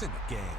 points in the game.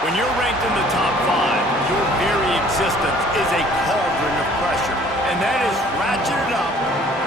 When you're ranked in the top 5, your very existence is a cauldron of pressure. And that is ratcheted up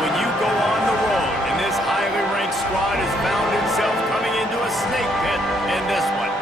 when you go on the road. And this highly ranked squad has found itself coming into a snake pit in this one.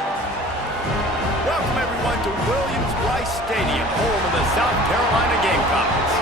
Welcome everyone to Williams-Brice Stadium, home of the South Carolina Gamecocks.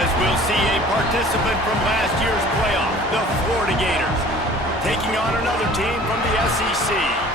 As we'll see a participant from last year's playoff, the Florida Gators, taking on another team from the SEC,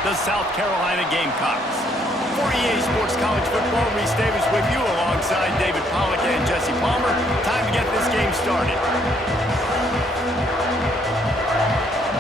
the South Carolina Gamecocks. For EA Sports College Football, Reese Davis with you alongside David Pollack and Jesse Palmer. Time to get this game started.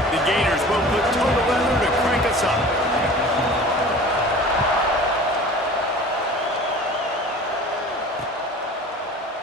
The Gators will put total leather to crank us up.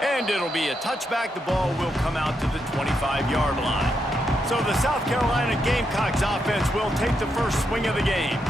And it'll be a touchback. The ball will come out to the 25-yard line. So the South Carolina Gamecocks offense will take the first swing of the game.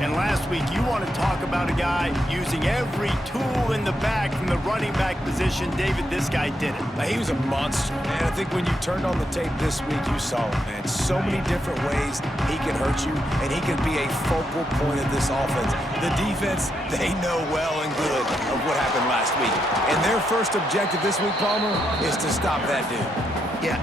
And last week, you want to talk about a guy using every tool in the bag from the running back position. David, this guy did it. He was a monster, man. I think when you turned on the tape this week, you saw it, man. So many different ways he can hurt you, and he can be a focal point of this offense. The defense, they know well and good of what happened last week. And their first objective this week, Palmer, is to stop that dude. Yeah,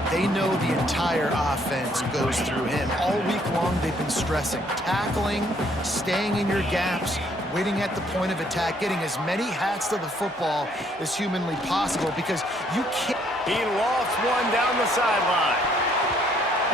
they know the entire offense goes through him. All week long, they've been stressing tackling, staying in your gaps, waiting at the point of attack, getting as many hats to the football as humanly possible because you can't. He lost one down the sideline.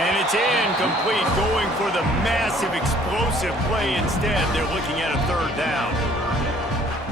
And it's incomplete, going for the massive explosive play instead. They're looking at a third down.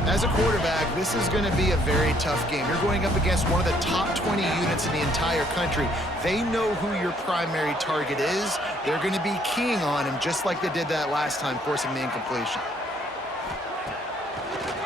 As a quarterback, this is going to be a very tough game. You're going up against one of the top 20 units in the entire country. They know who your primary target is. They're going to be keying on him just like they did that last time, forcing the incompletion.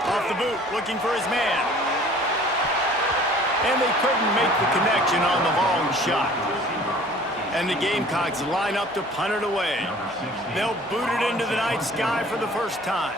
Off the boot, looking for his man. And they couldn't make the connection on the long shot. And the Gamecocks line up to punt it away. They'll boot it into the night sky for the first time.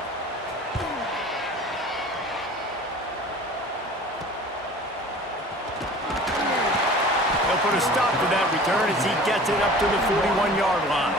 Put a stop to that return as he gets it up to the 41-yard line.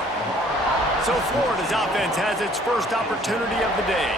So Florida's offense has its first opportunity of the day.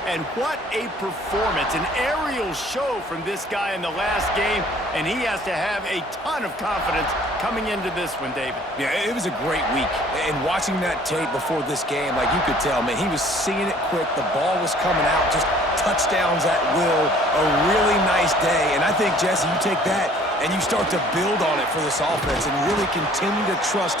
And what a performance, an aerial show from this guy in the last game, and he has to have a ton of confidence coming into this one, David. Yeah, it was a great week. And watching that tape before this game, like you could tell, man, he was seeing it quick. The ball was coming out, just touchdowns at will. A really nice day. And I think, Jesse, you take that and you start to build on it for this offense and really continue to trust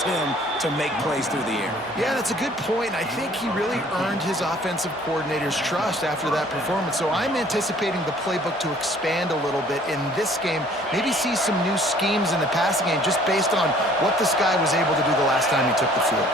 him to make plays through the air. Yeah, that's a good point. I think he really earned his offensive coordinator's trust after that performance. So I'm anticipating the playbook to expand a little bit in this game, maybe see some new schemes in the passing game just based on what this guy was able to do the last time he took the field.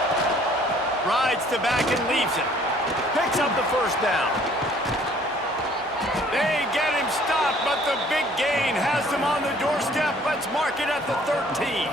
Rides to back and leaves it. Picks up the first down. They get him stopped, but the big gain has them on the doorstep. Let's mark it at the 13.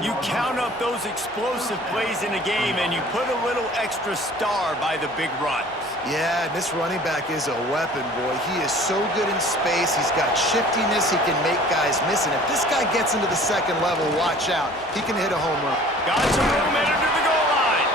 You count up those explosive plays in a game, and you put a little extra star by the big runs. Yeah, this running back is a weapon, boy. He is so good in space. He's got shiftiness. He can make guys miss. And if this guy gets into the second level, watch out. He can hit a home run. Got some room headed to the goal line.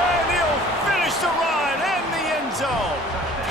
And he'll finish the run in the end zone.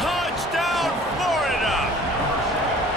Touchdown, Florida.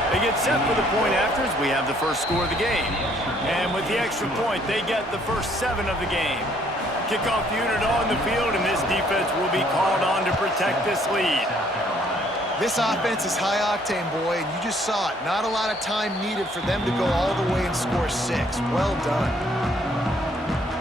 They get set for the point afters. We have the first score of the game. And with the extra point, they get the first 7 of the game. Kickoff unit on the field, and this defense will be called on to protect this lead. This offense is high octane, boy, and you just saw it. Not a lot of time needed for them to go all the way and score 6. Well done.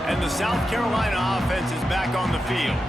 And the South Carolina offense is back on the field.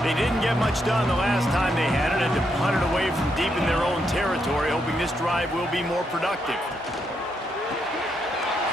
They didn't get much done the last time they had it, and to punt it away from deep in their own territory, hoping this drive will be more productive.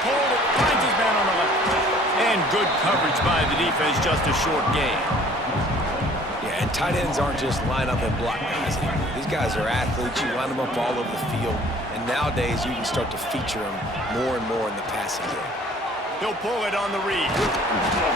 Hold it, finds his man on the left. And good coverage by the defense, just a short gain. Yeah, and tight ends aren't just line up and block guys anymore. These guys are athletes. You line them up all over the field. And nowadays, you can start to feature them more and more in the passing game. He'll pull it on the read.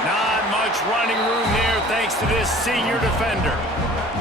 Not much running room there thanks to this senior defender.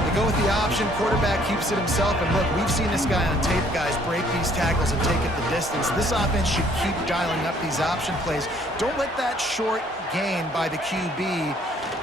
They go with the option. Quarterback keeps it himself. And look, we've seen this guy on tape, guys, break these tackles and take it the distance. This offense should keep dialing up these option plays. Don't let that short gain by the QB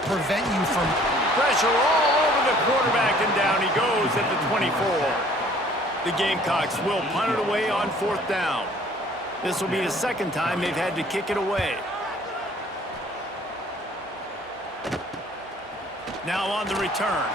prevent you from... Pressure all over the quarterback, and down he goes at the 24. The Gamecocks will punt it away on 4th down. This will be the second time they've had to kick it away. Now on the return.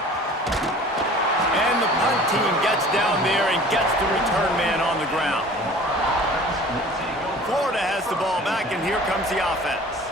And the punt team gets down there and gets the return man on the ground. Florida has the ball back, and here comes the offense.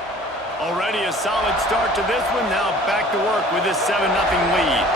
Already a solid start to this one. Now back to work with this 7-0 lead.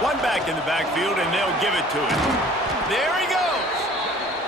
One back in the backfield, and they'll give it to him. There he goes.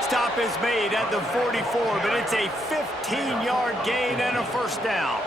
Stop is made at the 44, but it's a 15-yard gain and a first down.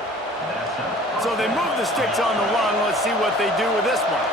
So they move the sticks on the run. Let's see what they do with this one.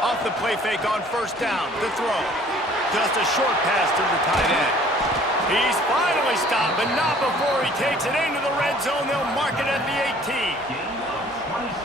Off the play fake on first down. The throw. Just a short pass to the tight end. He's finally stopped, but not before he takes it into the red zone. They'll mark it at the 18.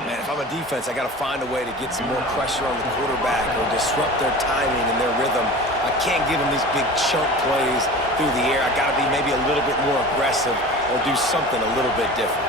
Man, if I'm a defense, I got to find a way to get some more pressure on the quarterback or disrupt their timing and their rhythm. I can't give them these big chunk plays through the air. I got to be maybe a little bit more aggressive or do something a little bit different.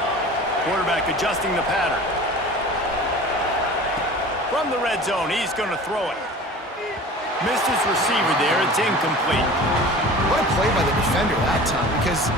Quarterback adjusting the pattern. From the red zone, he's going to throw it. Missed his receiver there. It's incomplete. What a play by the defender that time, because...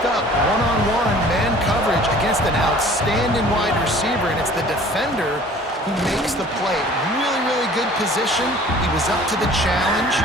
up one-on-one man coverage against an outstanding wide receiver, and it's the defender who makes the play. Really, really good position. He was up to the challenge.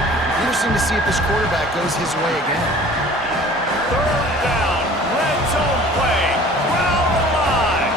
Interesting to see if this quarterback goes his way again. 3rd down, red zone play. Crowd alive.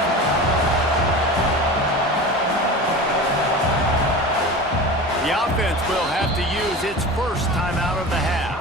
The offense will have to use its first timeout of the half.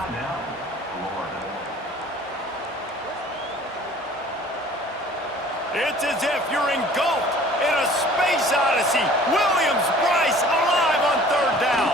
It's as if you're engulfed in a space odyssey. Williams, Bryce, alive on 3rd down.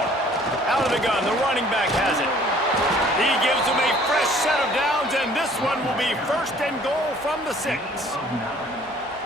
Out of the gun, the running back has it. He gives them a fresh set of downs, and this one will be 1st and goal from the 6.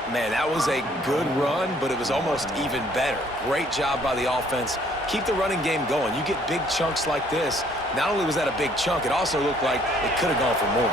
Man, that was a good run, but it was almost even better. Great job by the offense. Keep the running game going. You get big chunks like this. Not only was that a big chunk, it also looked like it could have gone for more.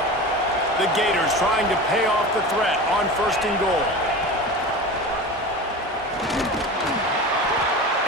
The Gators trying to pay off the threat on 1st and goal.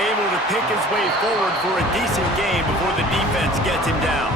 Able to pick his way forward for a decent game before the defense gets him down.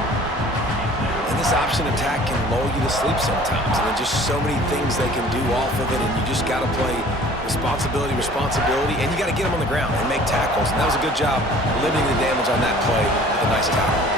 And this option attack can lull you to sleep sometimes. And there's just so many things they can do off of it, and you just got to play responsibility, and you got to get them on the ground and make tackles. And that was a good job limiting the damage on that play with a nice tackle.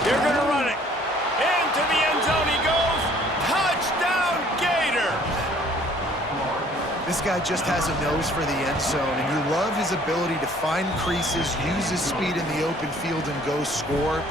They're going to run it. Into the end zone he goes. Touchdown, Gators! This guy just has a nose for the end zone, and you love his ability to find creases, use his speed in the open field, and go score.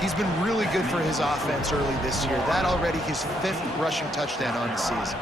He's been really good for his offense early this year. That already his 5th rushing touchdown on the season.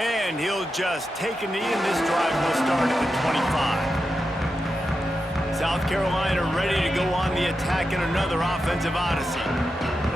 And he'll just take a knee, and this drive will start at the 25. South Carolina ready to go on the attack in another offensive odyssey.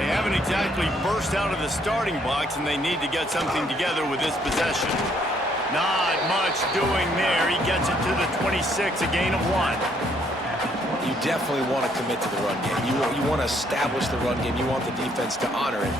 They haven't exactly burst out of the starting blocks, and they need to get something together with this possession. Not much doing there. He gets it to the 26, a gain of 1. You definitely want to commit to the run game. You want to establish the run game. You want the defense to honor it.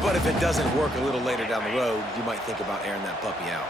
But if it doesn't work a little later down the road, you might think about airing that puppy out.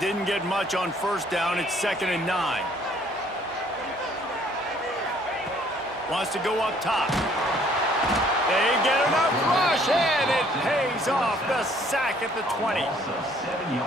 Didn't get much on first down. It's 2nd and 9. Wants to go up top. They get enough rush, and it pays off. The sack at the 20.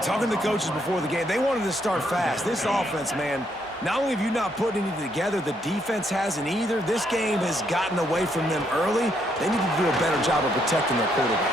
Talking to the coaches before the game, they wanted to start fast. This offense, man, not only have you not put anything together, the defense hasn't either. This game has gotten away from them early. They need to do a better job of protecting their quarterback.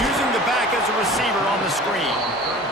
Using the back as a receiver on the screen.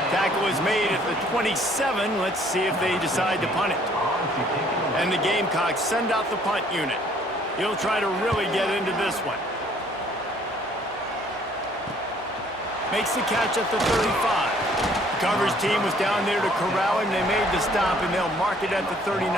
Tackle is made at the 27. Let's see if they decide to punt it. And the Gamecocks send out the punt unit. He'll try to really get into this one. Makes the catch at the 35. The coverage team was down there to corral him. They made the stop, and they'll mark it at the 39.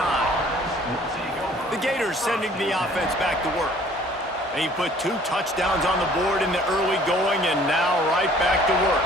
The Gators sending the offense back to work. They put 2 touchdowns on the board in the early going, and now right back to work.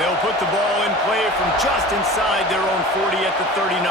They'll put the ball in play from just inside their own 40 at the 39.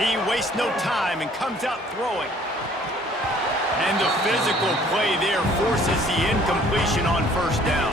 He wastes no time and comes out throwing. And the physical play there forces the incompletion on first down.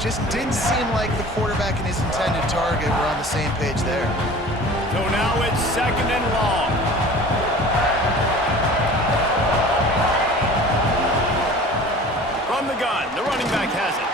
Just didn't seem like the quarterback and his intended target were on the same page there. So now it's 2nd and long. From the gun, the running back has it.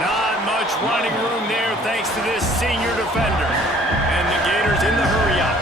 Not much running room there thanks to this senior defender. And the Gators in the hurry up.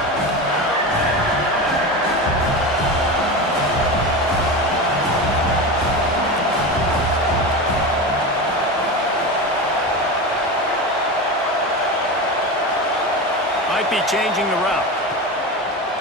Might be changing the route.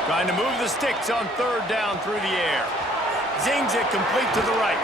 Trying to move the sticks on 3rd down through the air. Zings it complete to the right.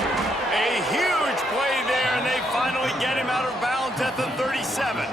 A huge play there, and they finally get him out of bounds at the 37.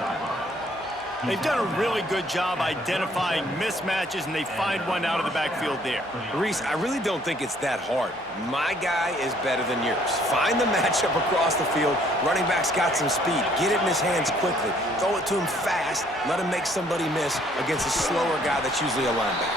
They've done a really good job identifying mismatches, and they find one out of the backfield there. Reese, I really don't think it's that hard. My guy is better than yours. Find the matchup across the field. Running back's got some speed. Get it in his hands quickly. Throw it to him fast. Let him make somebody miss against a slower guy that's usually a linebacker.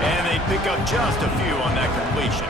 And they pick up just a few on that completion.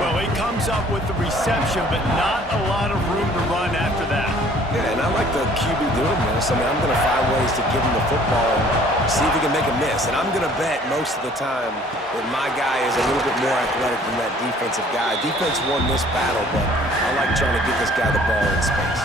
Well, he comes up with the reception, but not a lot of room to run after that. Yeah, and I like the QB doing this. I mean, I'm going to find ways to give him the football and see if he can make a miss. And I'm going to bet most of the time that my guy is a little bit more athletic than that defensive guy. Defense won this battle, but I like trying to get this guy the ball in space.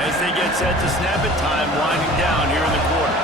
As they get set to snap it, time winding down here in the quarter.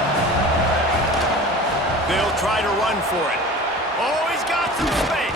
They'll try to run for it. Oh, he's got some space.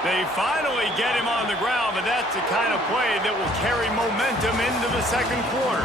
They finally get him on the ground, but that's the kind of play that will carry momentum into the 2nd quarter.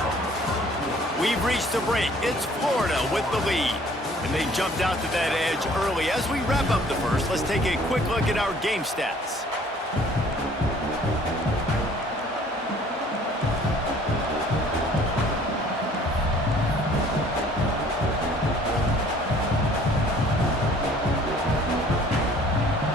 We've reached the break. It's Florida with the lead. And they jumped out to that edge early. As we wrap up the first, let's take a quick look at our game stats.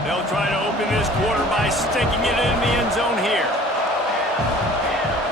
They'll try to open this quarter by sticking it in the end zone here.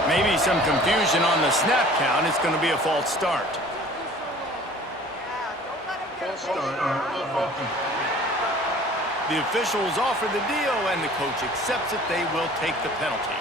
Maybe some confusion on the snap count. It's going to be a false start. The officials offer the deal, and the coach accepts it. They will take the penalty.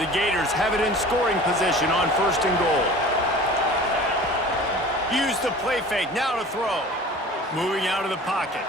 The Gators have it in scoring position on 1st and goal. Use the play fake, now to throw. Moving out of the pocket.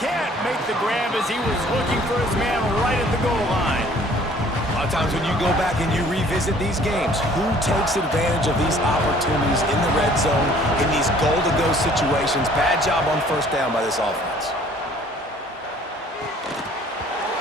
Can't make the grab as he was looking for his man right at the goal line. A lot of times when you go back and you revisit these games, who takes advantage of these opportunities in the red zone, in these goal-to-go situations? Bad job on 1st down by this offense.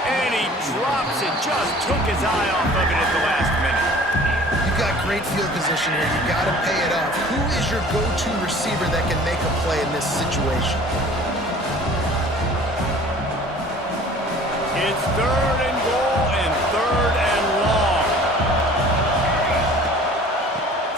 And he drops it, just took his eye off of it at the last minute. You've got great field position here. You've got to pay it off. Who is your go-to receiver that can make a play in this situation? It's 3rd and goal and 3rd and long.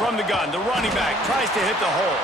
From the gun, the running back tries to hit the hole.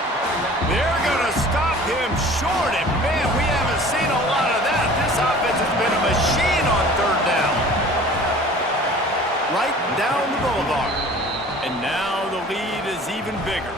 They're going to stop him short, and man, we haven't seen a lot of that. This offense has been a machine on 3rd down. Right down the boulevard. And now the lead is even bigger.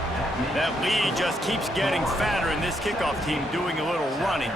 That lead just keeps getting fatter, and this kickoff team doing a little running.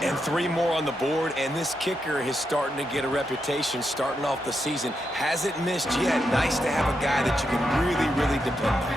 And 3 more on the board, and this kicker is starting to get a reputation starting off the season. Hasn't missed yet. Nice to have a guy that you can really, really depend on.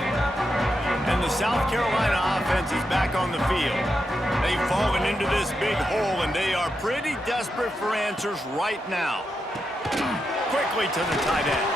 And the South Carolina offense is back on the field. They've fallen into this big hole, and they are pretty desperate for answers right now. Quickly to the tight end.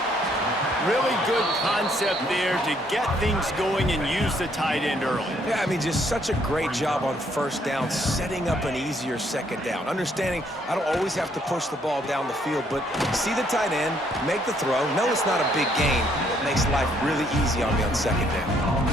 Really good concept there to get things going and use the tight end early. Yeah, I mean, just such a great job on 1st down, setting up an easier 2nd down. Understanding I don't always have to push the ball down the field, but see the tight end, make the throw. No, it's not a big gain. It makes life really easy on me on 2nd down.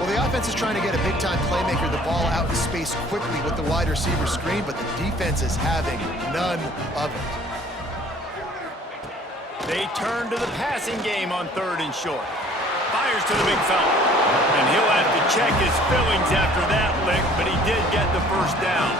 Well, the offense is trying to get a big-time playmaker the ball out in space quickly with the wide receiver screen, but the defense is having none of it. They turn to the passing game on 3rd and short. Fires to the big fella. And he'll have to check his fillings after that lick, but he did get the 1st down.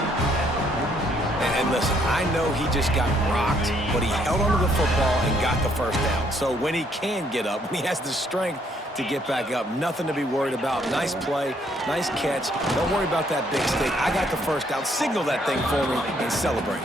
And listen, I know he just got rocked, but he held onto the football and got the 1st down. So when he can get up, when he has the strength to get back up, nothing to be worried about. Nice play, nice catch. Don't worry about that big stick. I got the 1st down. Signal that thing for me and celebrate.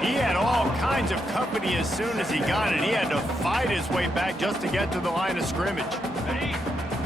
He had all kinds of company as soon as he got it. He had to fight his way back just to get to the line of scrimmage.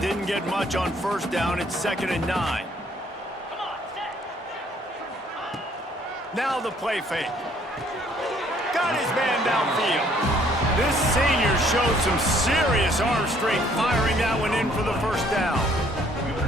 Didn't get much on 1st down. It's 2nd and 9. Now the play fake. Got his man downfield. This senior showed some serious arm strength firing that one in for the 1st down.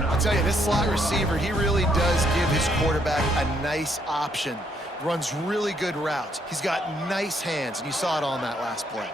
I'll tell you, this slot receiver, he really does give his quarterback a nice option. Runs really good routes. He's got nice hands, and you saw it on that last play.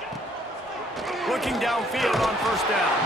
Looking downfield on 1st down.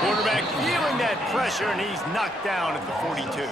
Quarterback feeling that pressure, and he's knocked down at the 42.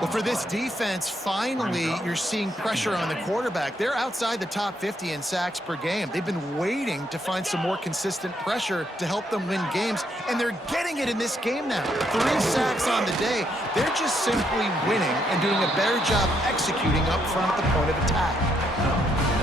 Well, for this defense, finally, you're seeing pressure on the quarterback. They're outside the top 50 in sacks per game. They've been waiting to find some more consistent pressure to help them win games, and they're getting it in this game now. 3 sacks on the day. They're just simply winning and doing a better job executing up front at the point of attack.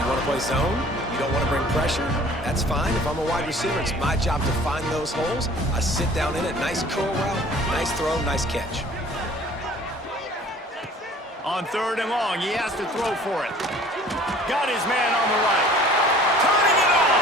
You want to play zone? You don't want to bring pressure? That's fine. If I'm a wide receiver, it's my job to find those holes. I sit down in it. Nice curl route, nice throw, nice catch. On 3rd and long, he has to throw for it. Got his man on the right. Turning it on.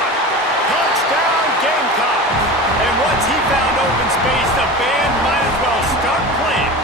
Touchdown, Gamecocks. And once he found open space, the band might as well start playing.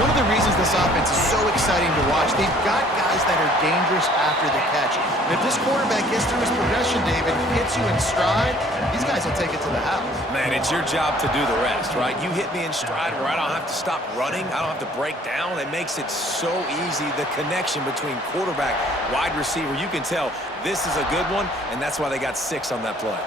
One of the reasons this offense is so exciting to watch, they've got guys that are dangerous after the catch. And if this quarterback gets through his progression, David, hits you in stride, these guys will take it to the house. Man, it's your job to do the rest, right? You hit me in stride where I don't have to stop running. I don't have to break down. It makes it so easy, the connection between quarterback, wide receiver. You can tell this is a good one, and that's why they got 6 on that play.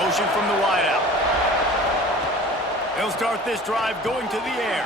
Motion from the wideout. He'll start this drive going to the air.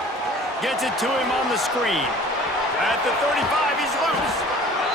Gets it to him on the screen. At the 35, he's loose.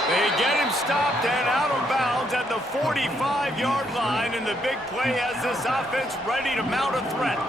They get him stopped and out of bounds at the 45-yard line, and the big play has this offense ready to mount a threat.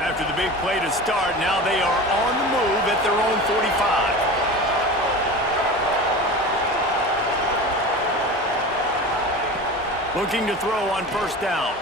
After the big play to start, now they are on the move at their own 45. Looking to throw on 1st down.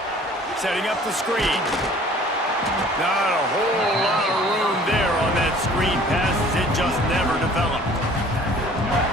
Setting up the screen. Not a whole lot of room there on that screen pass as it just never developed.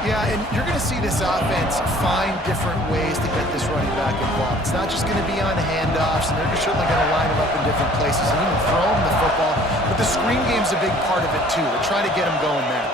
Yeah, and you're going to see this offense find different ways to get this running back involved. It's not just going to be on handoffs, and they're certainly going to line him up in different places and even throw him the football. But the screen game's a big part of it, too. They're trying to get him going there.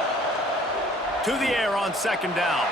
To the air on 2nd down.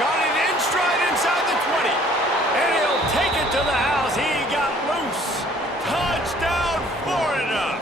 Got it in stride inside the 20. And he'll take it to the house. He got loose. Touchdown, Florida.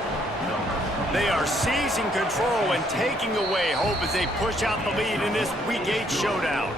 seizing control and taking away hope as they push out the lead in this Week 8 showdown.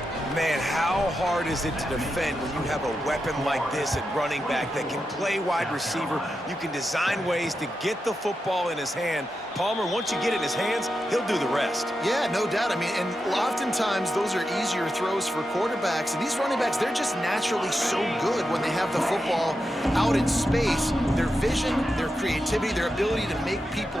Man, how hard is it to defend when you have a weapon like this at running back that can play wide receiver? You can design ways to get the football in his hand. Palmer, once you get it in his hands, he'll do the rest. Yeah, no doubt. I mean, and oftentimes those are easier throws for quarterbacks. And these running backs, they're just naturally so good when they have the football out in space. Their vision, their creativity, their ability to make people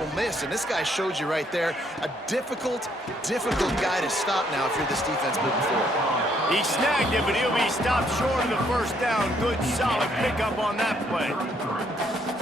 miss. And this guy showed you right there, a difficult guy to stop now if you're this defense moving forward. He snagged it, but he'll be stopped short of the first down. Good, solid pickup on that play.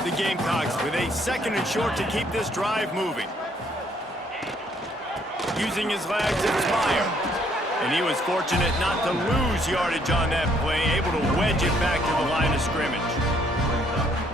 The Gamecocks with a 2nd and short to keep this drive moving. Using his legs, it's Meyer. And he was fortunate not to lose yardage on that play, able to wedge it back to the line of scrimmage.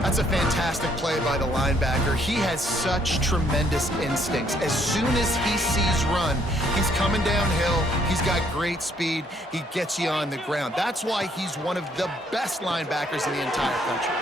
That's a fantastic play by the linebacker. He has such tremendous instincts. As soon as he sees run, he's coming downhill. He's got great speed. He gets you on the ground. That's why he's one of the best linebackers in the entire country.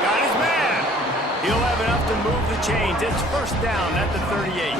Got his man. He'll have enough to move the chains. It's first down at the 38.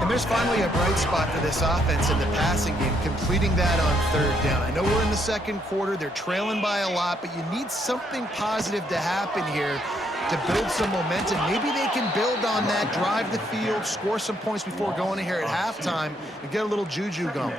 And there's finally a bright spot for this offense in the passing game, completing that on 3rd down. I know we're in the 2nd quarter. They're trailing by a lot, but you need something positive to happen here to build some momentum. Maybe they can build on that, drive the field, score some points before going in here at halftime, and get a little juju going.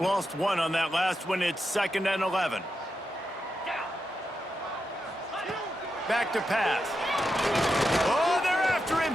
Lost one on that last one. It's 2nd and 11. Back to pass. Oh, they're after him.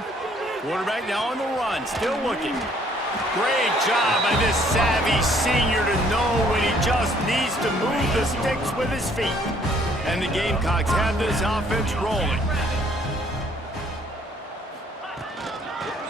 Quarterback now on the run, still looking. Great job by this savvy senior to know when he just needs to move the sticks with his feet. And the Gamecocks have this offense rolling.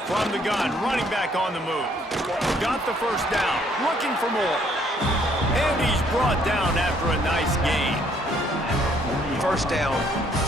From the gun, running back on the move. Got the first down, looking for more. And he's brought down after a nice gain. First down,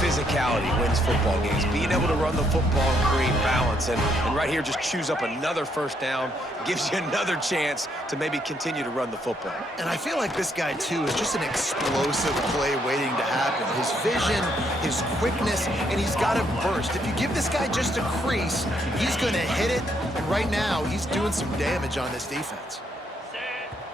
physicality wins football games. Being able to run the football and create balance. And right here, just choose up another first down, gives you another chance to maybe continue to run the football. And I feel like this guy, too, is just an explosive play waiting to happen. His vision, his quickness, and he's got a burst. If you give this guy just a crease, he's going to hit it. And right now, he's doing some damage on this defense.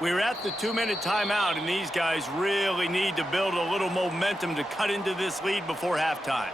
We're at the 2-minute timeout, and these guys really need to build a little momentum to cut into this lead before halftime.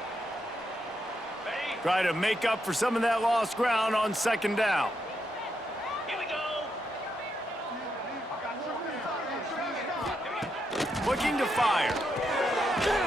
Try to make up for some of that lost ground on 2nd down. Here we go. Looking to fire.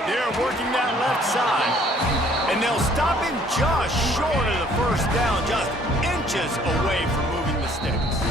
They're working that left side. And they'll stop him just short of the first down, just inches away from moving the sticks.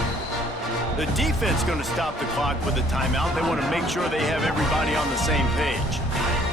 The defense going to stop the clock with a timeout. They want to make sure they have everybody on the same page.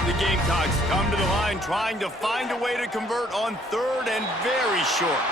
The Gamecocks come to the line trying to find a way to convert on 3rd and very short.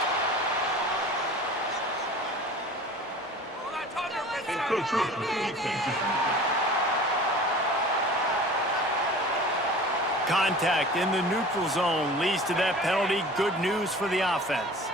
Contact in the neutral zone leads to that penalty. Good news for the offense.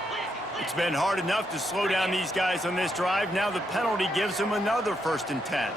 It's been hard enough to slow down these guys on this drive. Now the penalty gives them another 1st and 10.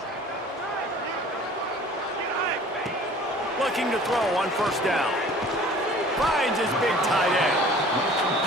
Looking to throw on 1st down. Finds his big tight end.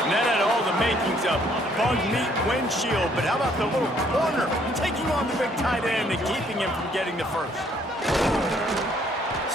And that had all the makings of bug meat windshield. But how about the little corner taking on the big tight end and keeping him from getting the first?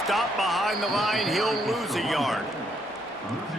Stop behind the line. He'll lose a yard.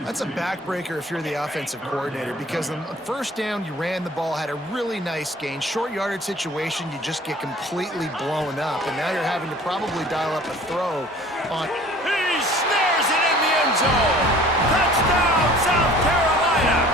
That's a backbreaker if you're the offensive coordinator, because on 1st down, you ran the ball, had a really nice gain. Short yardage situation, you just get completely blown up, and now you're having to probably dial up a throw on. He snares it in the end zone. Touchdown, South Carolina.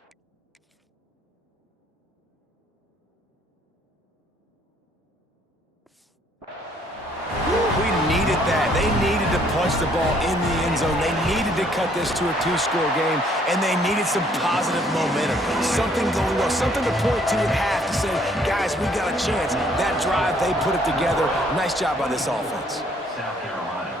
They needed to punch the ball in the end zone. They needed to cut this to a 2-score game, and they needed some positive momentum. Something going well, something to point to at half to say, guys, we got a chance. That drive, they put it together. Nice job by this offense. South Carolina,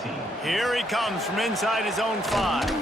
14. Here he comes from inside his own 5.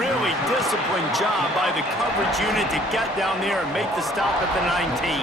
Really disciplined job by the coverage unit to get down there and make the stop at the 19.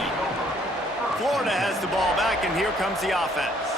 Florida has the ball back, and here comes the offense.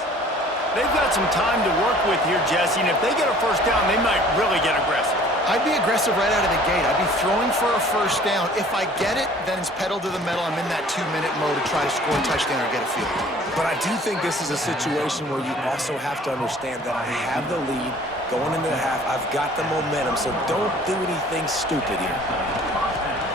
They've got some time to work with here, Jesse, and if they get a first down, they might really get aggressive. I'd be aggressive right out of the gate. I'd be throwing for a first down. If I get it, then it's pedal to the metal. I'm in that 2-minute mode to try to score a touchdown or get a field goal. But I do think this is a situation where you also have to understand that I have the lead going into the half. I've got the momentum, so don't do anything stupid here.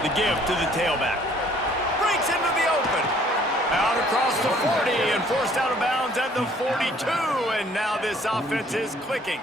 The give to the tailback. Breaks into the open. Out across the 40 and forced out of bounds at the 42. And now this offense is clicking.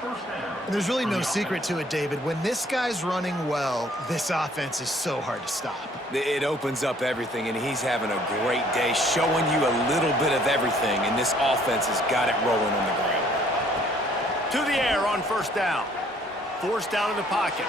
And there's really no secret to it, David. When this guy's running well, this offense is so hard to stop. It opens up everything, and he's having a great day, showing you a little bit of everything, and this offense has got it rolling on the ground. To the air on first down. Forced out of the pocket.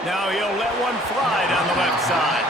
Now he'll let one fly down the left side.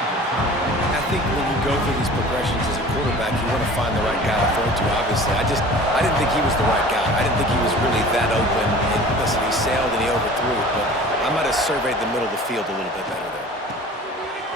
I think when you go through these progressions as a quarterback, you want to find the right guy to throw to, obviously. I didn't think he was the right guy. I didn't think he was really that open. And listen, he sailed and he overthrew it, but I might have surveyed the middle of the field a little bit better there.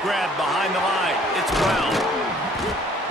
Grabbed behind the line. It's Brown.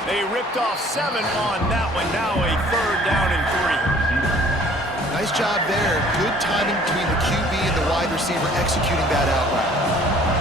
They ripped off 7 on that one. Now a 3rd down and 3. Nice job there. Good timing between the QB and the wide receiver executing that out route.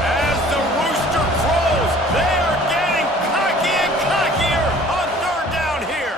As the rooster crows, they are getting cocky and cockier on 3rd down here.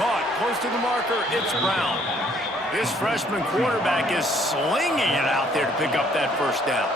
Caught close to the marker, it's Brown. This freshman quarterback is slinging it out there to pick up that 1st down.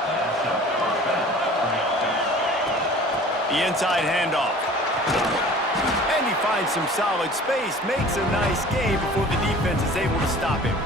The inside handoff. And he finds some solid space, makes a nice game before the defense is able to stop him.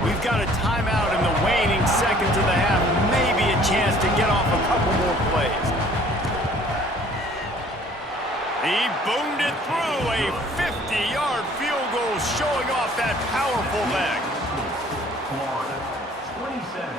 We've got a timeout in the waning seconds of the half, maybe a chance to get off a couple more plays. He boomed it through, a 50-yard field goal showing off that powerful leg.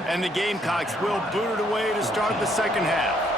And the Gamecocks will boot it away to start the second half.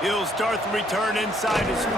He'll start the return inside his 5.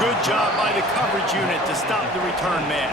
Good job by the coverage unit to stop the return man.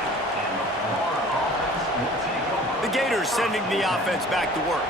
The Gators sending the offense back to work.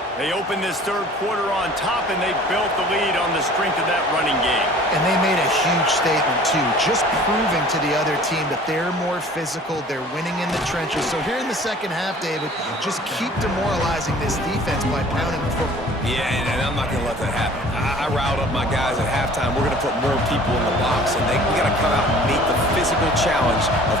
They opened this 3rd quarter on top, and they built the lead on the strength of that running game. And they made a huge statement, too, just proving to the other team that they're more physical, they're winning in the trenches. So here in the second half, David, just keep demoralizing this defense by pounding the football. Yeah, and I'm not going to let that happen. I riled up my guys at halftime. We're going to put more people in the box, and we got to come out and meet the physical challenge of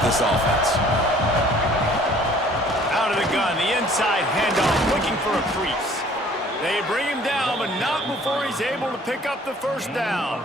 this offense. Out of the gun, the inside handoff, looking for a crease. They bring him down, but not before he's able to pick up the 1st down.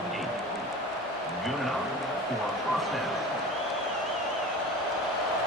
Good enough for a 1st down.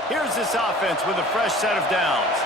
Here's this offense with a fresh set of downs.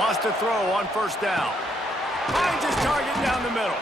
Wants to throw on 1st down. Finds his target down the middle.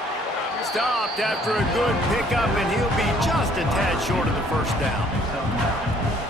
Stopped after a good pickup, and he'll be just a tad short of the 1st down.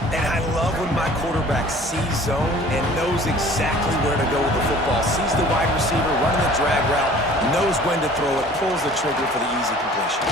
And I love when my quarterback sees zone and knows exactly where to go with the football. Sees the wide receiver running the drag route, knows when to throw it, pulls the trigger for the easy completion.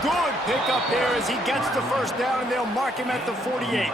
Good pickup there as he gets the 1st down, and they'll mark him at the 48.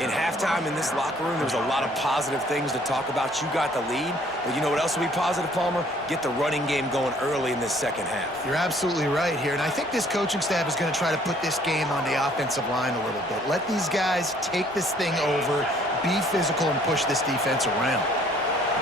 In halftime in this locker room, there's a lot of positive things to talk about. You got the lead, but you know what else will be positive, Palmer? Get the running game going early in this second half. You're absolutely right here, and I think this coaching staff is going to try to put this game on the offensive line a little bit. Let these guys take this thing over, be physical, and push this defense around.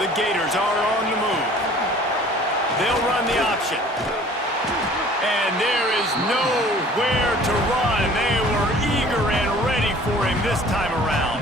The Gators are on the move. They'll run the option. And there is nowhere to run. They were eager and ready for him this time around.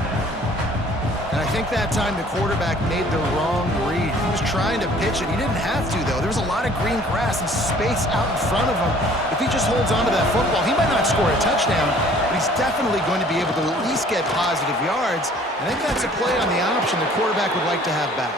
And I think that time the quarterback made the wrong read. He was trying to pitch it. He didn't have to, though. There was a lot of green grass and space out in front of him. If he just holds on to that football, he might not score a touchdown, but he's definitely going to be able to at least get positive yards. I think that's a play on the option the quarterback would like to have back.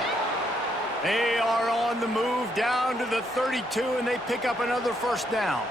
They are on the move down to the 32, and they pick up another 1st down.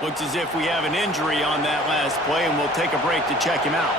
Looks as if we have an injury on that last play, and we'll take a break to check him out.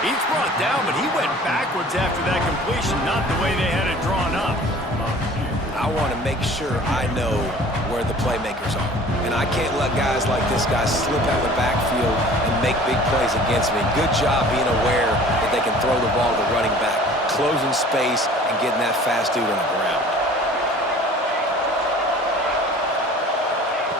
He's brought down, but he went backwards after that completion, not the way they had it drawn up. I want to make sure I know where the playmakers are. And I can't let guys like this guy slip out of the backfield and make big plays against me. Good job being aware that they can throw the ball to the running back, closing space and getting that fast dude on the ground.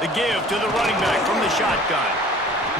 The give to the running back from the shotgun.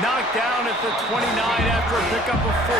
Knocked down at the 29 after a pickup of 4.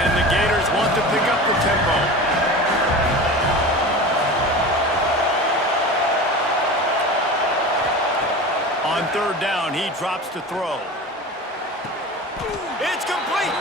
And the Gators want to pick up the tempo. On 3rd down, he drops to throw. It's complete.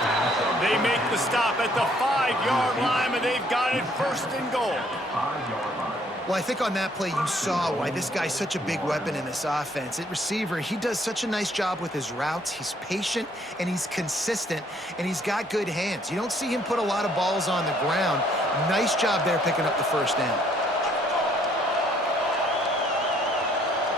They make the stop at the 5-yard line, and they've got it 1st and goal. 5-yard line. Well, I think on that play you saw why this guy's such a big weapon in this offense. At receiver, he does such a nice job with his routes. He's patient, and he's consistent, and he's got good hands. You don't see him put a lot of balls on the ground. Nice job there picking up the 1st down.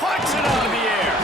Puts it out of the air,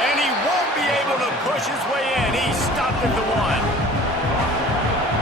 and he won't be able to push his way in. He's stopped at the 1.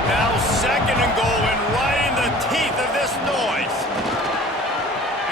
Now 2nd and goal, and right in the teeth of this noise.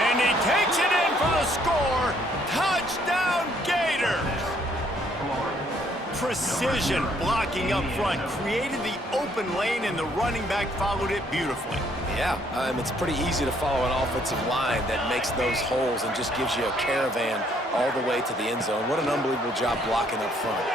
And he takes it in for the score. Touchdown, Gators! Precision blocking up front created the open lane, and the running back followed it beautifully. Yeah, it's pretty easy to follow an offensive line that makes those holes and just gives you a caravan all the way to the end zone. What an unbelievable job blocking up front.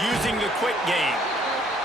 Using the quick game.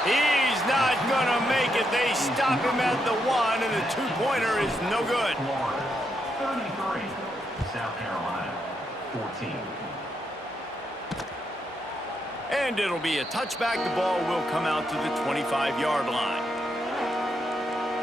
He's not going to make it. They stop him at the 1, and the 2-pointer is no good. Florida 33, South Carolina 14. And it'll be a touchback. The ball will come out to the 25-yard line.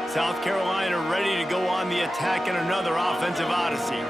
South Carolina ready to go on the attack in another offensive odyssey.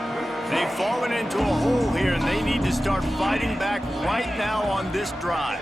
They've fallen into a hole here, and they need to start fighting back right now on this drive.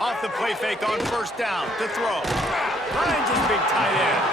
Off the play fake on 1st down to throw. Finds his big tight end.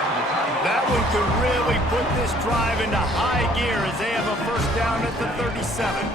That one could really put this drive into high gear as they have a 1st down at the 37.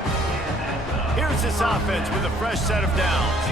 Here's this offense with a fresh set of downs.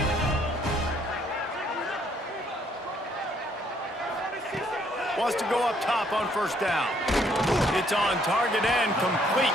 Wants to go up top on 1st down. It's on target and complete.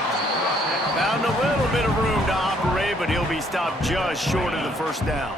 Found a little bit of room to operate, but he'll be stopped just short of the 1st down.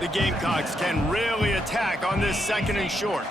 The Gamecocks can really attack on this 2nd and short.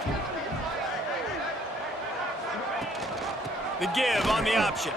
The give on the option.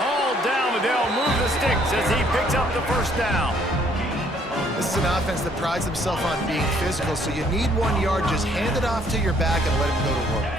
All down, but they'll move the sticks as he picks up the 1st down. This is an offense that prides themselves on being physical, so you need 1 yard, just hand it off to your back and let him go to work.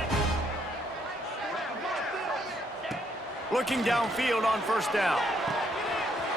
Looking downfield on 1st down.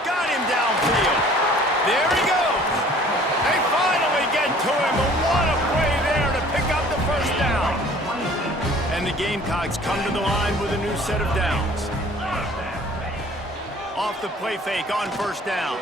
Got him downfield. There he goes. They finally get to him, but what a play there to pick up the 1st down. And the Gamecocks come to the line with a new set of downs. Off the play fake on 1st down.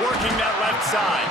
Working that left side.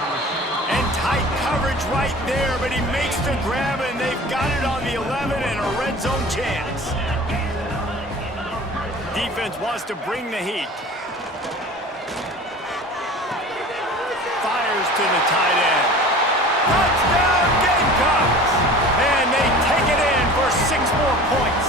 And tight coverage right there, but he makes the grab, and they've got it on the 11 and a red zone chance. Defense wants to bring the heat. Fires to the tight end. Touchdown, Gamecocks! And they take it in for 6 more points.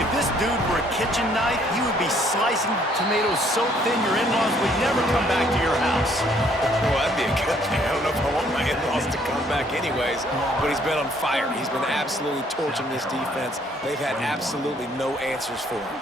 If this dude were a kitchen knife, he would be slicing tomatoes so thin your in-laws would never come back to your house. Well, that'd be a good thing. I don't know if I want my in-laws to come back anyways, but he's been on fire. He's been absolutely torching this defense. They've had absolutely no answers for him.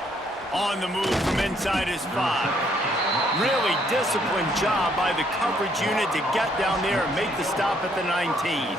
On the move from inside his 5. Really disciplined job by the coverage unit to get down there and make the stop at the 19.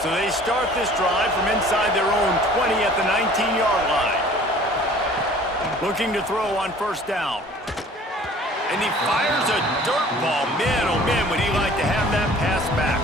So they start this drive from inside their own 20 at the 19-yard line. Looking to throw on 1st down. And he fires a dirt ball. Man, oh man, would he like to have that pass back.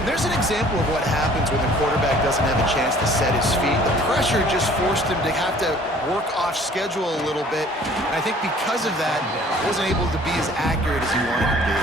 And there's an example of what happens when the quarterback doesn't have a chance to set his feet. The pressure just forced him to have to work off schedule a little bit. And I think because of that, he wasn't able to be as accurate as he wanted to be.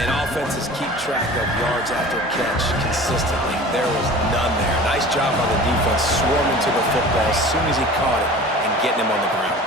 And offenses keep track of yards after catch consistently. There was none there. Nice job by the defense swarming to the football as soon as he caught it and getting him on the ground.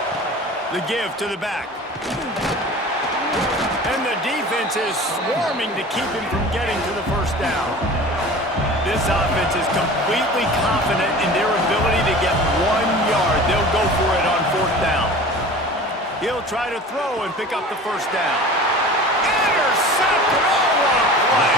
The give to the back. And the defense is swarming to keep him from getting to the 1st down. This offense is completely confident in their ability to get 1 yard. They'll go for it on 4th down. He'll try to throw and pick up the 1st down. What a play.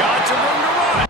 Got some room to run.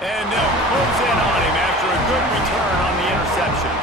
And they'll close in on him after a good return on the interception.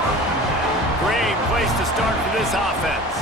Great place to start for this offense.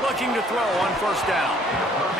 Looking to throw on first down.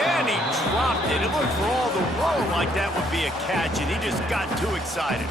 And he dropped it. It looked for all the world like that would be a catch, and he just got too excited.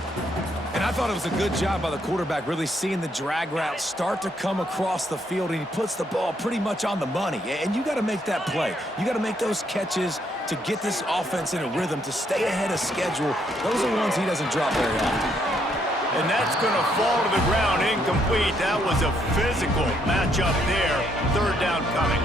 And I thought it was a good job by the quarterback really seeing the drag route start to come across the field, and he puts the ball pretty much on the money. And you got to make that play. You got to make those catches to get this offense in a rhythm, to stay ahead of schedule. Those are ones he doesn't drop very often. And that's going to fall to the ground incomplete. That was a physical matchup there. Third down coming.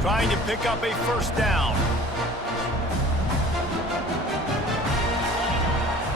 Trying to pick up a first down.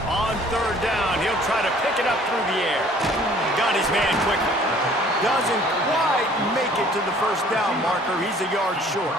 On third down, he'll try to pick it up through the air. Got his man quickly. Doesn't quite make it to the first down marker. He's a yard short.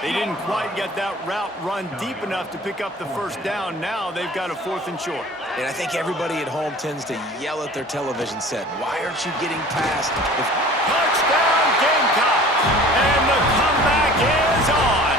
They didn't quite get that route run deep enough to pick up the first down. Now they've got a 4th and short. And I think everybody at home tends to yell at their television set, why aren't you getting past? Touchdown, Gamecocks! And the comeback is on.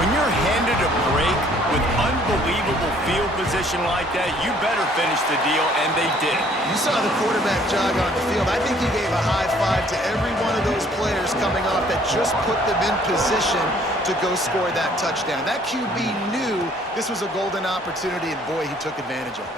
When you're handed a break with unbelievable field position like that, you better finish the deal, and they did. You saw the quarterback jog on the field. I think he gave a high five to every one of those players coming off that just put them in position to go score that touchdown. That QB knew this was a golden opportunity, and boy, he took advantage of it.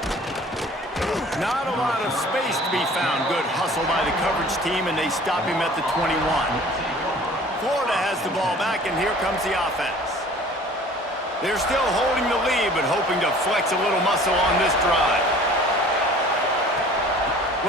Not a lot of space to be found. Good hustle by the coverage team, and they stop him at the 21. Florida has the ball back, and here comes the offense. They're still holding the lead, but hoping to flex a little muscle on this drive.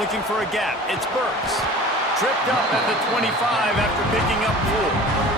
Looking for a gap. It's Burks. Tripped up at the 25 after picking up 4.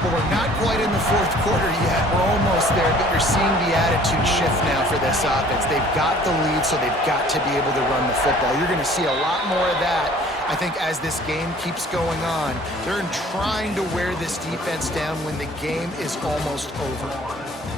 Well, we're not quite in the 4th quarter yet. We're almost there, but you're seeing the attitude shift now for this offense. They've got the lead, so they've got to be able to run the football. You're going to see a lot more of that, I think, as this game keeps going on. They're trying to wear this defense down when the game is almost over.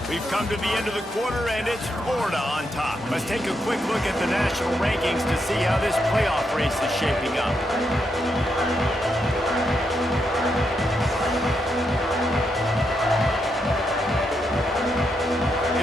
We've come to the end of the quarter, and it's Florida on top. Let's take a quick look at the national rankings to see how this playoff race is shaping up.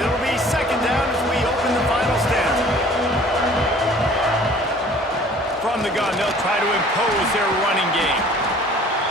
It'll be second down as we open the final stanza. From the gun, they'll try to impose their running game.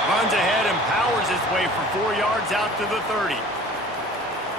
Runs ahead and powers his way for 4 yards out to the 30.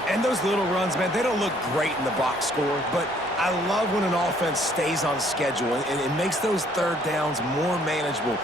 And those little runs, man, they don't look great in the box score, but I love when an offense stays on schedule and it makes those third downs more manageable,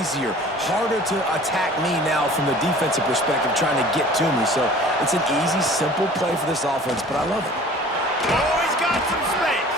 easier, harder to attack me now from the defensive perspective trying to get to me. So it's an easy, simple play for this offense, but I love it. Oh, he's got some space.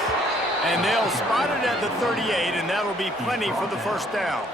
And they'll spot it at the 38, and that'll be plenty for the first down.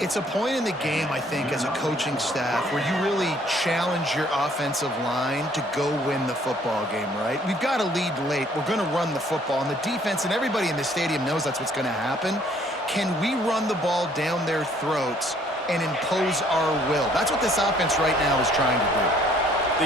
It's a point in the game, I think, as a coaching staff where you really challenge your offensive line to go win the football game, right? We've got to lead late. We're going to run the football. And the defense and everybody in the stadium knows that's what's going to happen. Can we run the ball down their throats and impose our will? That's what this offense right now is trying to do.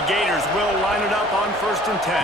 The Gators will line it up on 1st and 10.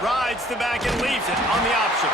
Rides the back and leaves it on the option.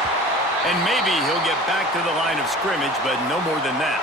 And maybe he'll get back to the line of scrimmage, but no more than that.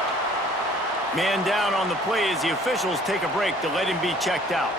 Man down on the play as the officials take a break to let him be checked out.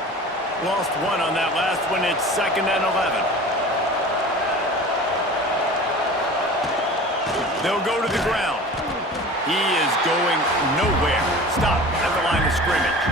Lost one on that last one. It's 2nd and 11. They'll go to the ground. He is going nowhere. Stop at the line of scrimmage.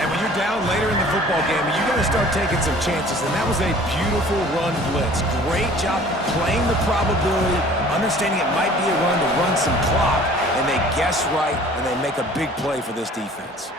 And when you're down later in the football game, you got to start taking some chances, and that was a beautiful run blitz. Great job playing the probability, understanding it might be a run to run some clock, and they guess right, and they make a big play for this defense.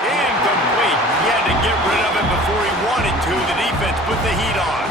Incomplete. He had to get rid of it before he wanted to. The defense put the heat on.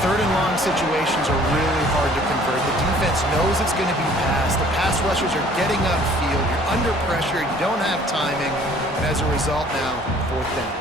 3rd and long situations are really hard to convert. The defense knows it's going to be passed. The pass rushers are getting upfield. You're under pressure. You don't have timing. And as a result now, 4th down.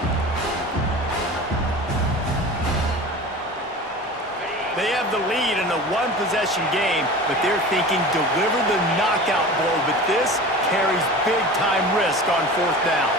They have the lead in a one-possession game, but they're thinking deliver the knockout blow. But this carries big-time risk on 4th down.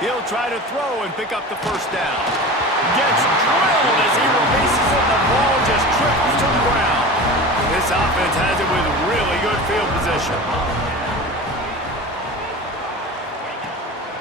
He'll try to throw and pick up the 1st down. Gets drilled as he releases it, and the ball just trickles to the ground. This offense has it with really good field position.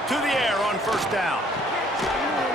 To the air on 1st down.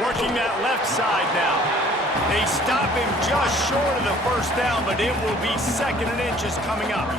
Working that left side now. They stop him just short of the 1st down, but it will be 2nd and inches coming up.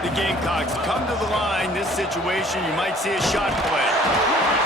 The Gamecocks come to the line. This situation, you might see a shot play.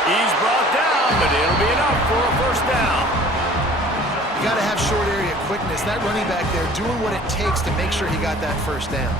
He's brought down, but it'll be enough for a 1st down. You got to have short area quickness. That running back there doing what it takes to make sure he got that 1st down.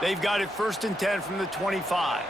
They've got it 1st and 10 from the 25.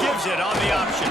Gives it on the option.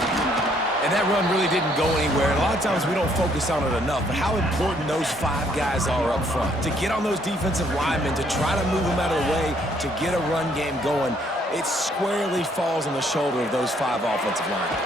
And that run really didn't go anywhere. And a lot of times we don't focus on it enough, but how important those 5 guys are up front. To get on those defensive linemen, to try to move them out of the way, to get a run game going, it squarely falls on the shoulder of those 5 offensive linemen.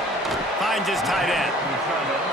Finds his tight end.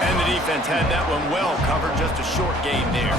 And the defense had that one well covered, just a short gain there.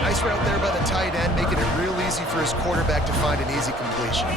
Nice route there by the tight end, making it real easy for his quarterback to find an easy completion.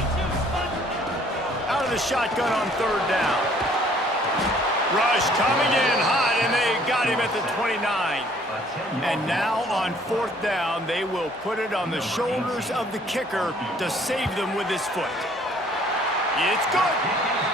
Out of the shotgun on 3rd down. Rush coming in hot, and they got him at the 29. And now on 4th down, they will put it on the shoulders of the kicker to save them with his foot. It's good.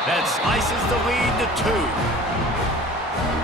That slices the lead to 2.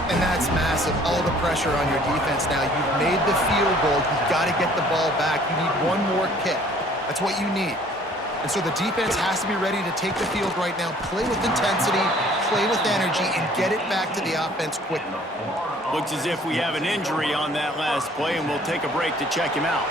And that's massive. All the pressure on your defense now. You've made the field goal. You've got to get the ball back. You need one more kick. That's what you need. And so the defense has to be ready to take the field right now, play with intensity, play with energy, and get it back to the offense quickly. Looks as if we have an injury on that last play, and we'll take a break to check him out.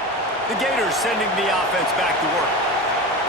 The Gators sending the offense back to work.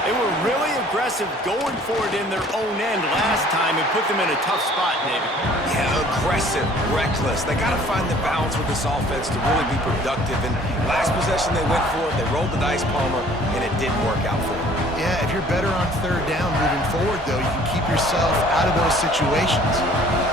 They were really aggressive going for it in their own end last time and put them in a tough spot, David. Yeah, aggressive, reckless. They got to find the balance with this offense to really be productive. And last possession they went for it, they rolled the dice, Palmer, and it didn't work out for them. Yeah, if you're better on 3rd down moving forward, though, you can keep yourself out of those situations.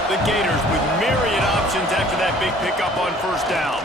The Gators with myriad options after that big pickup on 1st down.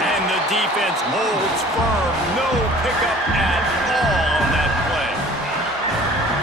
And the defense holds firm. No pickup at all on that play.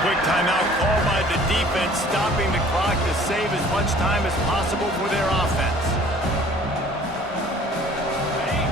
Quick timeout call by the defense, stopping the clock to save as much time as possible for their offense.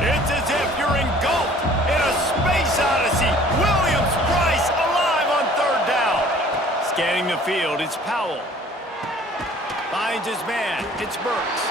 It's as if you're engulfed in a space odyssey. Williams-Brice alive on 3rd down. Scanning the field, it's Powell. Finds his man, it's Burks.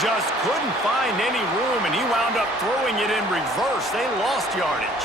Just couldn't find any room, and he wound up throwing it in reverse. They lost yardage.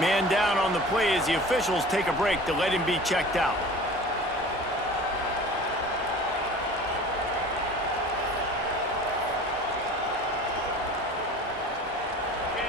Man down on the play as the officials take a break to let him be checked out.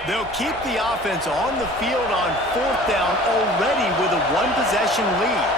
They'll keep the offense on the field on 4th down already with a 1-possession lead.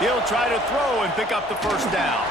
He'll try to throw and pick up the 1st down.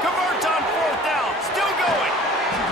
Converts on 4th down, still going.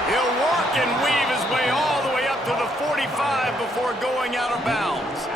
He'll walk and weave his way all the way up to the 45 before going out of bounds.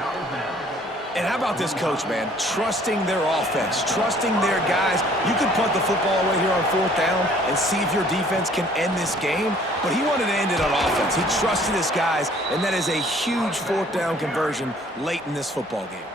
And how about this coach, man? Trusting their offense, trusting their guys. You could punt the football away here on 4th down and see if your defense can end this game, but he wanted to end it on offense. He trusted his guys, and that is a huge 4th down conversion late in this football game.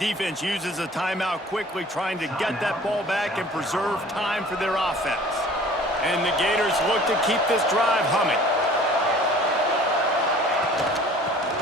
Defense uses a timeout quickly, trying to get that ball back and preserve time for their offense. And the Gators look to keep this drive humming.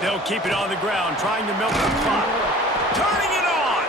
They'll keep it on the ground, trying to milk the clock. Turning it on!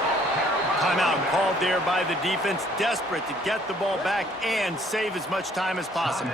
Timeout called there by the defense, desperate to get the ball back and save as much time as possible.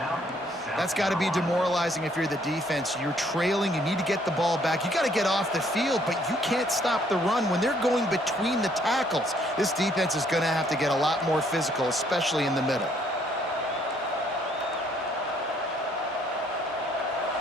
That's got to be demoralizing if you're the defense. You're trailing, you need to get the ball back. You got to get off the field, but you can't stop the run when they're going between the tackles. This defense is going to have to get a lot more physical, especially in the middle.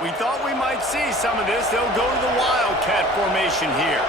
We thought we might see some of this. They'll go to the Wildcat formation here.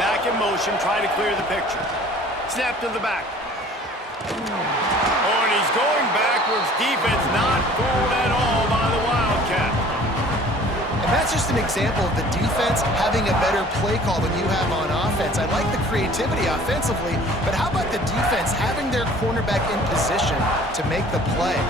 Back in motion, try to clear the picture. Snap to the back. Oh, and he's going backwards. Defense not fooled at all by the Wildcat. And that's just an example of the defense having a better play call than you have on offense. I like the creativity offensively, but how about the defense having their cornerback in position to make the play?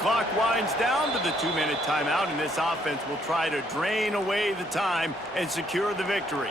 clock winds down to the 2-minute timeout, and this offense will try to drain away the time and secure the victory.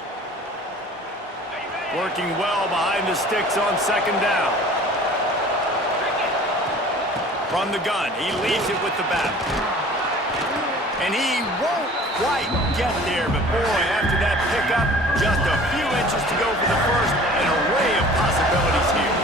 Working well behind the sticks on second down. From the gun, he leaves it with the back. And he won't quite get there, but boy, after that pickup, just a few inches to go for the first, an array of possibilities here.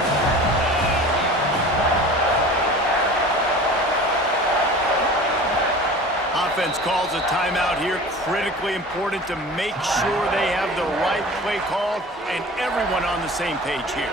Offense calls a timeout here. Critically important to make sure they have the right play called and everyone on the same page here.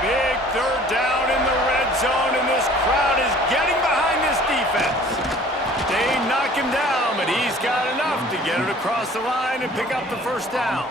Big third down in the red zone, and this crowd is getting behind this defense. They knock him down, but he's got enough to get it across the line and pick up the first down.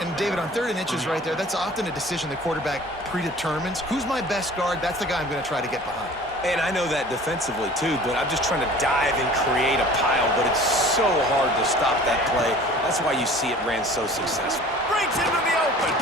And David, on 3rd and inches right there, that's often a decision the quarterback predetermines. Who's my best guard? That's the guy I'm going to try to get behind. And I know that defensively, too, but I'm just trying to dive and create a pile, but it's so hard to stop that play. That's why you see it ran so successful. Breaks into the open.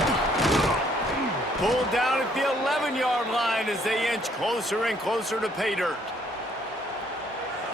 Pulled down at the 11-yard line as they inch closer and closer to pay dirt.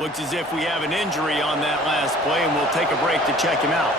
Looks as if we have an injury on that last play, and we'll take a break to check him out.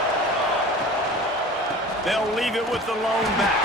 They'll leave it with the lone back.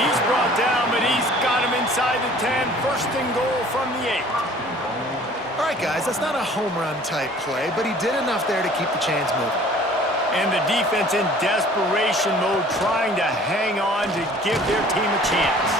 He's brought down, but he's got him inside the 10. First and goal from the 8. All right, guys, that's not a home run type play, but he did enough there to keep the chains moving. And the defense in desperation mode, trying to hang on to give their team a chance.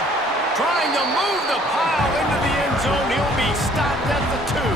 Trying to move the pile into the end zone. He'll be stopped at the 2.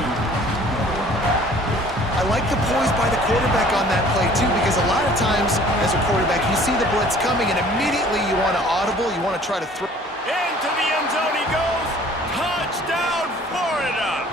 I like the poise by the quarterback on that play, too, because a lot of times as a quarterback, you see the blitz coming, and immediately you want to audible, you want to try to throw. Into the end zone he goes. Touchdown, Florida.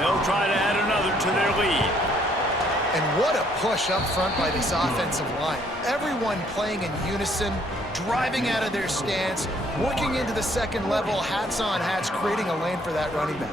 They'll try to add another to their lead. And what a push up front by this offensive line. Everyone playing in unison, driving out of their stance, working into the second level, hats on hats, creating a lane for that running back.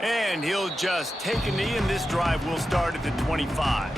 And he'll just take a knee, and this drive will start at the 25.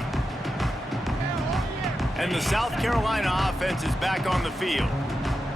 And the South Carolina offense is back on the field.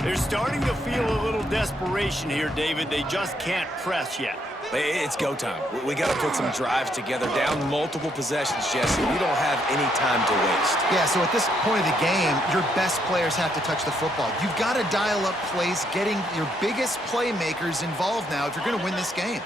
They're starting to feel a little desperation here, David. They just can't press yet. It's go time. We got to put some drives together, down multiple possessions, Jesse. We don't have any time to waste. Yeah, so at this point of the game, your best players have to touch the football. You've got to dial up plays, getting your biggest playmakers involved now if you're going to win this game.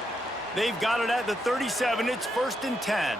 They've got it at the 37. It's 1st and 10.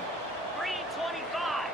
3:25.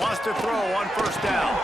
Wants to throw on first down.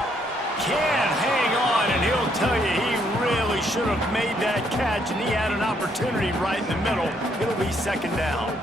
Can't hang on, and he'll tell you he really should have made that catch, and he had an opportunity right in the middle. It'll be 2nd down.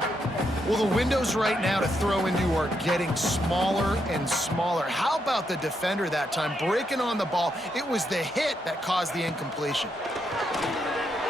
Well, the windows right now to throw into are getting smaller and smaller. How about the defender that time, breaking on the ball? It was the hit that caused the incompletion.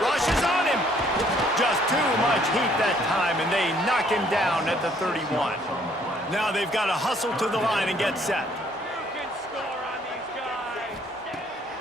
Rushes on him. Just too much heat that time, and they knock him down at the 31. Now they've got to hustle to the line and get set. You can score on these guys.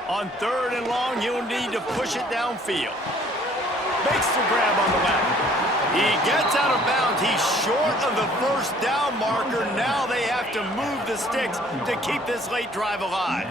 On 3rd and long, he'll need to push it downfield. Makes the grab on the left. He gets out of bounds. He's short of the first down marker. Now they have to move the sticks to keep this late drive alive.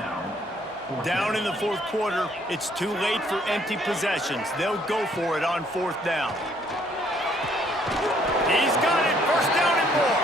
Down in the 4th quarter, it's too late for empty possessions. They'll go for it on 4th down. He's got it. 1st down and more.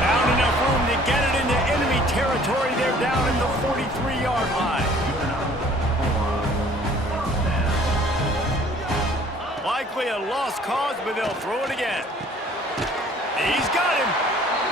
Found enough room to get it into enemy territory. They're down at the 43-yard line. Likely a lost cause, but they'll throw it again. He's got him.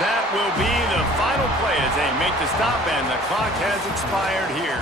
That will be the final play as they make the stop, and the clock has expired here.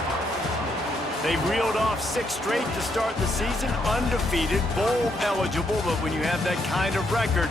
They've reeled off 6 straight to start the season, undefeated, bowl eligible, but when you have that kind of record,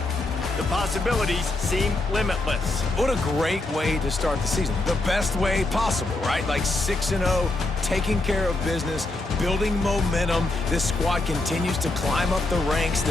the possibilities seem limitless. What a great way to start the season. The best way possible, right? Like 6-0, taking care of business, building momentum. This squad continues to climb up the ranks.